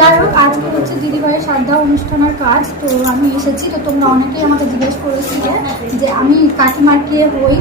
যাই হোক, আজকে হচ্ছে দিদিভাইয়ের শ্রাদ্ধা অনুষ্ঠানের কাজ। তো আমি এসেছি। তো তোমরা অনেকেই আমাকে জিজ্ঞেস করেছিলে যে আমি কাকিমার কে হই,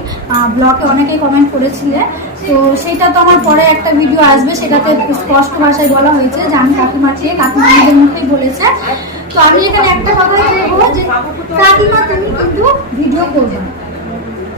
ব্লগে অনেকেই কমেন্ট করেছিলে। তো সেটা তো আমার পরে একটা ভিডিও আসবে, সেটাতে স্পষ্ট ভাষায় বলা হয়েছে যে আমি কাকিমার কে, কাকিমা নিজের মুখেই বলেছে। তো আমি এখানে একটা কথাই বলবো যে কাকিমা তুমি কিন্তু ভিডিও করবে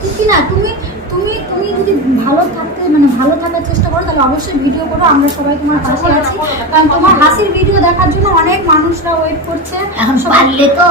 ঠিক কিনা। তুমি তুমি তুমি যদি ভালো থাকতে ভালো থাকার চেষ্টা করো তাহলে অবশ্যই ভিডিও করো। আমরা সবাই তোমার পাশে আছি, কারণ তোমার হাসির ভিডিও দেখার জন্য অনেক মানুষরা ওয়েট করছে। এখন পারলে তো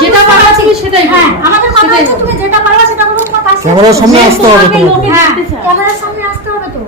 যেটা পারবা সেটাই। হ্যাঁ, আমাদের কথা হচ্ছে তুমি যেটা পারবা সেটা করো। তোমার পাশে ক্যামেরার সামনে আসতে হবে তোমাকে। হ্যাঁ, ক্যামেরার সামনে আসতে হবে তো।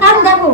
কারণ দেখো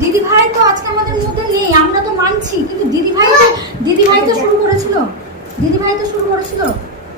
দিদিভাই তো আজকে আমাদের মধ্যে নেই, আমরা তো মানছি, কিন্তু দিদিভাই তো শুরু করেছিল।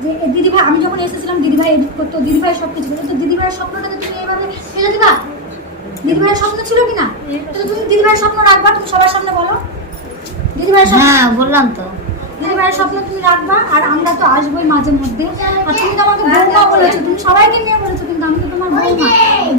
যে দিদিভাই, আমি যখন এসেছিলাম দিদিভাই এডিট করতো, দিদিভাই সবকিছু করতো। তো দিদিভাইয়ের স্বপ্নটাকে তুমি এইভাবে ফেলে দিবা? দিদিভাইয়ের স্বপ্ন ছিল কিনা? তো তুমি দিদিভাইয়ের স্বপ্ন রাখবা, তুমি সবার সামনে বলো। দিদিভাইয়ের স্বপ্ন, হ্যাঁ বললাম তো, দিদিভাইয়ের স্বপ্ন তুমি রাখবা। আর আমরা তো আসবোই মাঝে মধ্যে। আর তুমি তো আমাকে বৌমা বলেছো, তুমি সবাইকে নিয়ে বলেছো, কিন্তু আমি তো তোমার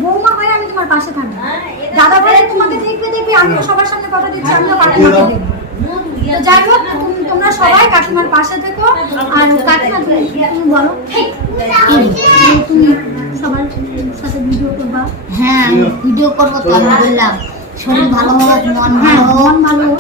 বৌমা হয়ে আমি তোমার পাশে থাকবো। দাদা ভাই তোমাকে দেখবে, আমিও সবার সামনে কথা দিচ্ছি, আমিও কাকিমাকে দেখবো। তো যাই হোক, তোমরা সবাই কাকিমার পাশে থেকো। আর কাকিমা তুমি বলো, তুমি সবার সাথে ভিডিও করবা। হ্যাঁ ভিডিও করবো তো, আমি বললাম শরীর ভালো হোক, মন ভালো হোক। মন ভালো হোক।